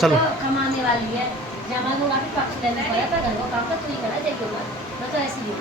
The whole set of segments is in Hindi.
चलो कमाने वाली है जमा को आके पक्ष लेना पड़ा था घर को काम का तू ही करा देखो मैं तो ऐसी ही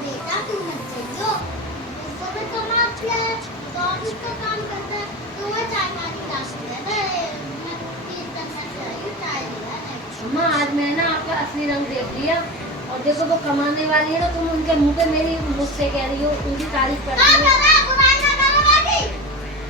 बेटा तू मत चाहिए उसको भी कमा ले तो उसका काम करता है तो वो चाय पानी लास्ट है मैं 3 दिन से आई चाय दिया है अम्मा आज मैंने ना आपका असली रंग देख लिया और देखो वो कमाने वाली है ना तुम उनके मुंह पे मेरी मुझसे कह रही हो उनकी तारीफ करती हो बुराई ना करो बाकी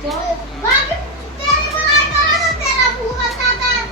क्यों बाकी तेरी बुराई करो तो तेरा मुंह बताता है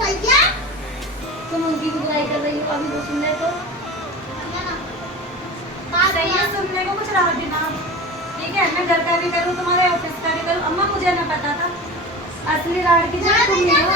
सही है तुम उनकी भी बुराई कर रही हो अभी वो सुनने तो सही है सुनने को कुछ रहा भी ना ठीक है मैं घर का भी करूँ तुम्हारे ऑफिस का भी करूँ अम्मा मुझे ना पता था असली राड की जब तुम ही हो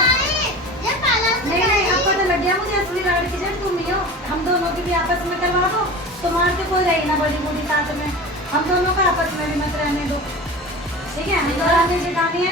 नहीं आपको तो लग गया मुझे असली राड की जब तुम ही हो हम दोनों की भी आपस में करवा दो तुम्हारे तो कोई रही ना बड़ी बूढ़ी साथ में हम दोनों का आपस में भी मत रहने दो ठीक है हमें दोनों जितानी है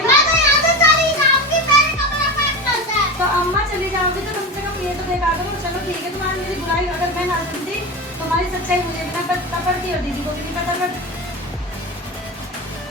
तो अम्मा चली जाओगी तो कम से कम ये तो देखा दो चलो ठीक है तुम्हारी मेरी बुराई अगर मैं ना सुनती तुम्हारी सच्चाई मुझे भी ना पता पड़ती और दीदी को भी नहीं पता पड़ती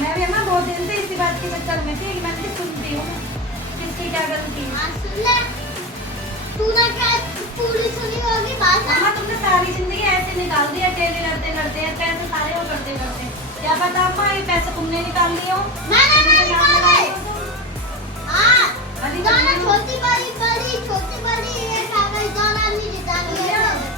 मैं भी अम्मा बहुत दिन से इसी बात के चक्कर में थी मैं भी सुनती हूँ किसकी क्या गलती है अम्मा तुमने सारी जिंदगी ऐसे निकाल दी अकेले लड़ते लड़ते पैसे सारे वो करते करते क्या पता अम्मा ये पैसे तुमने निकाल लिए हो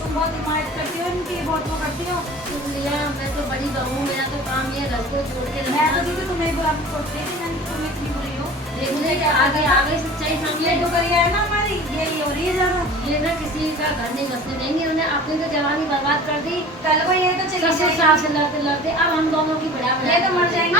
तुम बहुत हिमायत करती हो इनकी बहुत वो करती हो सुन लिया मैं तो बड़ी बहू मेरा तो काम ये घर को छोड़ के मैं रखना तो दीदी तुम्हें बुरा सोचती है कि तुम इतनी बुरी हो देखने के आगे सच्चाई ये सामने जो करिए है ना हमारी यही हो रही है ज्यादा ये ना किसी का घर नहीं बसने देंगे उन्हें अपनी तो जवानी बर्बाद कर दी कल को ये तो चली ससुर सास से लड़ते लड़ते अब हम दोनों की बड़ा ये तो मर जाएंगे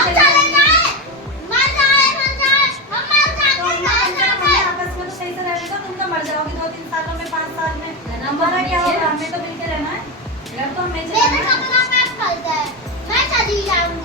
आपस में तो सही से रहने दो तुम तो मर जाओगी 2-3 सालों में 5 साल में हमारा क्या होगा हमें तो मिलके रहना है घर तो हमें चलाना है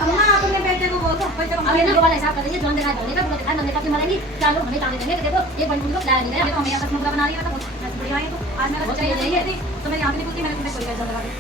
अम्मा अपने बेटे को बहुत थप्पड़ अब ये ना वाला हिसाब कर रही है जोन देखा जोने का पूरा दिखा नंदे का क्यों मारेंगी चलो हमें ताने देंगे तो देखो ये बड़ी मुझे को लाया नहीं है तो हमें आपस में बुरा बना रही है तो बहुत बढ़िया है तो आज मेरा बच्चा ये नहीं है तो मैं यहाँ भी नहीं पूछती मैंने तुम्हें कोई पैसा लगा दिया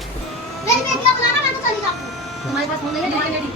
तुम्हारे पास फोन नहीं है तुम्हारी बेटी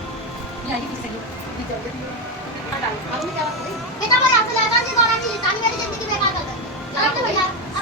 ये आएगी किससे की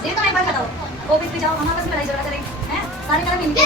एक बार बताओ ऑफिस में जाओ हम आपस में लड़ाई झगड़ा करेंगे हैं सारे काम मिलके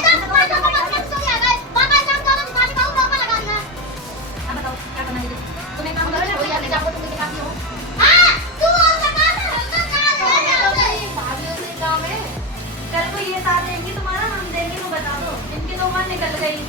बताओ क्या करना है तुम्हें काम करो कोई आने जाओ तुम दिखाती हो कल को ये साथ देंगी तुम्हारा हम देंगे वो बता दो इनकी तो उम्र निकल गई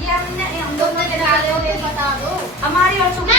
ये हम दोनों के डाले हो बता दो हमारी और छोटी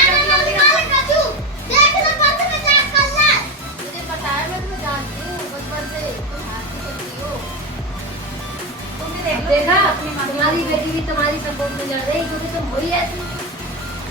मुझे पता है मैं तुम्हें जानती हूँ बचपन से तुम हाथ से चलती हो तुम भी देख लो देखा अपनी माँ तुम्हारी बेटी भी तुम्हारी सपोर्ट में लड़ रही क्योंकि तुम हो ही ऐसी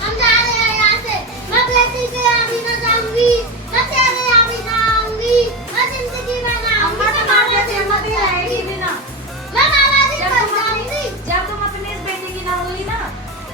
हम जा रहे हैं यहाँ से मैं बेटी के यहाँ भी ना जाऊंगी मैं तेरे यहाँ भी ना आऊंगी मैं जिंदगी में ना अम्मा आऊंगी तो माँ जैसी हिम्मत ही रहेगी भी ना मैं मालाजी जब बन तुम जाऊंगी अपनी इस बेटी की ना होगी ना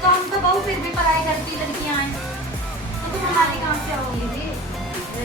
तो हम तो बहु फिर भी पढ़ाई करती लड़कियां हैं तो तुम हमारी कहाँ से आओगी भी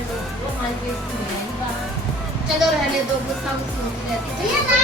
वो हमारी बेटी में है ही बाहर चलो रहने दो गुस्सा सोच रहती थी ये ना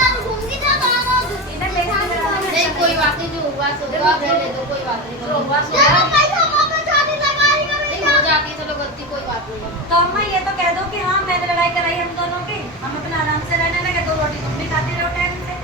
मैं घूमूंगी तो दोनों इन्हें बेटी में रहना नहीं कोई बात नहीं जो हुआ सो हुआ रहने दो कोई बात नहीं जो हुआ सो चलो हुआ पैसा मौका शादी लगाई नहीं कभी हो जाती चलो गलती कोई बात नहीं है तो अम्मा ये तो कह दो कि हाँ मैंने लड़ाई कराई हम दोनों की हम अपना आराम से रहने लगे 2 रोटी तुम भी खाती रहो टाइम से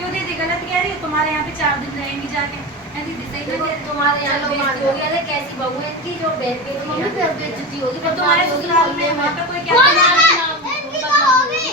क्यों दीदी गलत कह रही हो तुम्हारे यहाँ भी 4 दिन रहेंगी जाके मैं दीदी सही देखो में तुम्हारे यहाँ बेइज्जती हो गया ना कैसी बहू है इनकी जो बहन के मम्मी फिर बेइज्जती होगी तो तुम्हारे ससुराल में वहाँ पे कोई क्या बोला तुम्हारा मैं इनकी तो होगी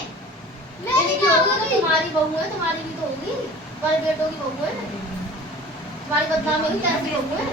मेरी इनकी तो होगी तो होगी तुम्हारी बहू है तुम्हारी भी तो होगी पर बेटों की बहू है ना तुम्हारी बदनामी होगी कैसी बहू है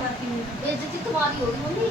बेइज्जती तुम्हारी होगी मम्मी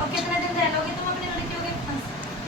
और कितने दिन रह लोगे तुम अपनी लड़कियों के पास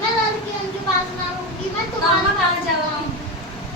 मैं लड़की उनके पास ना रहूंगी मैं तो अम्मा तुम्हारे कहाँ जाओगी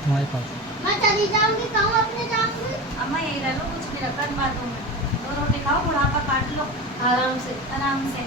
तुम्हारे पास मैं चली जाऊंगी कहूँ अपने जाऊंगी अम्मा यही रह लो कुछ भी रखा बातों में 2 रोटी खाओ बुढ़ापा काट लो आराम से आराम से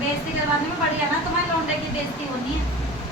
बेइज्जती करवाने में बढ़िया ना तुम्हारे लौंडे की बेइज्जती होनी है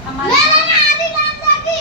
हमारे मैंने ना आधी लान देखी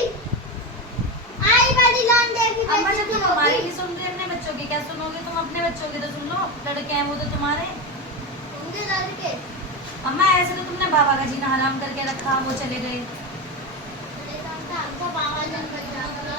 आई बड़ी लान देखी अम्मा जब बेइज्जती तुम हमारी होगी। नहीं सुन रही अपने बच्चों की क्या सुनोगे तुम अपने बच्चों की तो सुन लो लड़के हैं वो तो तुम्हारे उनके लड़के अम्मा ऐसे तो तुमने बाबा का जीना हराम करके रखा वो चले गए हमको बाबा जन बन जाता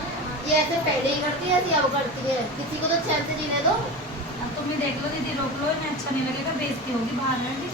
ये ऐसे पहले ही करती है ऐसी अब करती है किसी को तो चैन से जीने दो अब तुम तुम ही देख लो दीदी, रोक लो, इन्हें अच्छा नहीं लगेगा, बेइज्जती होगी बाहर में भी।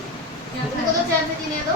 क्या तुमको तो चैन से जीने दो।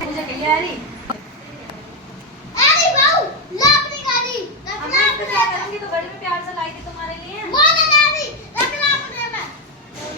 मुझे कही यारी अरे बाऊ ला अपनी गाड़ी अम्मा इस पे क्या करूंगी, तो बड़ी में प्यार से लाई थी तुम्हारे लिए। वो ना गाड़ी रखना अपने में।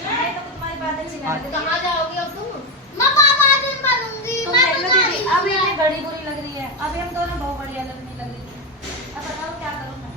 नहीं तो तुम्हारी बात अच्छी नहीं लगती। कहाँ जाओगी अब तुम? मम्मा बाद में बनूंगी तुम मैं देख लो बता दीदी, रही अब हूँ। इन्हें घड़ी बुरी लग रही है, अभी हम दोनों बहुत बढ़िया लगने लग रही है। अब बताओ क्या करूँ मैं?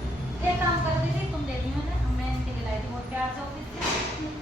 ये काम करो दीदी, तुम दे दी हो ना, मैं इनके लिए लाई थी बहुत प्यार से ऑफिस से।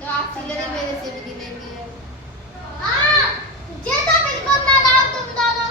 तो आप सिले दे, मेरे से भी दिलेंगे। हाँ ये तो बिल्कुल ना लाओ तुम दोनों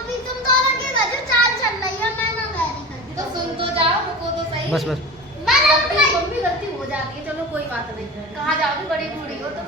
की वजह चाल चल रही है मैं ना गाड़ी करती तो सुन तो जाओ, रुको तो सही। बस बस मैंने गलती, मम्मी गलती हो जाती है, चलो कोई बात नहीं। कहाँ जाओगी, बड़ी बूढ़ी हो तुम।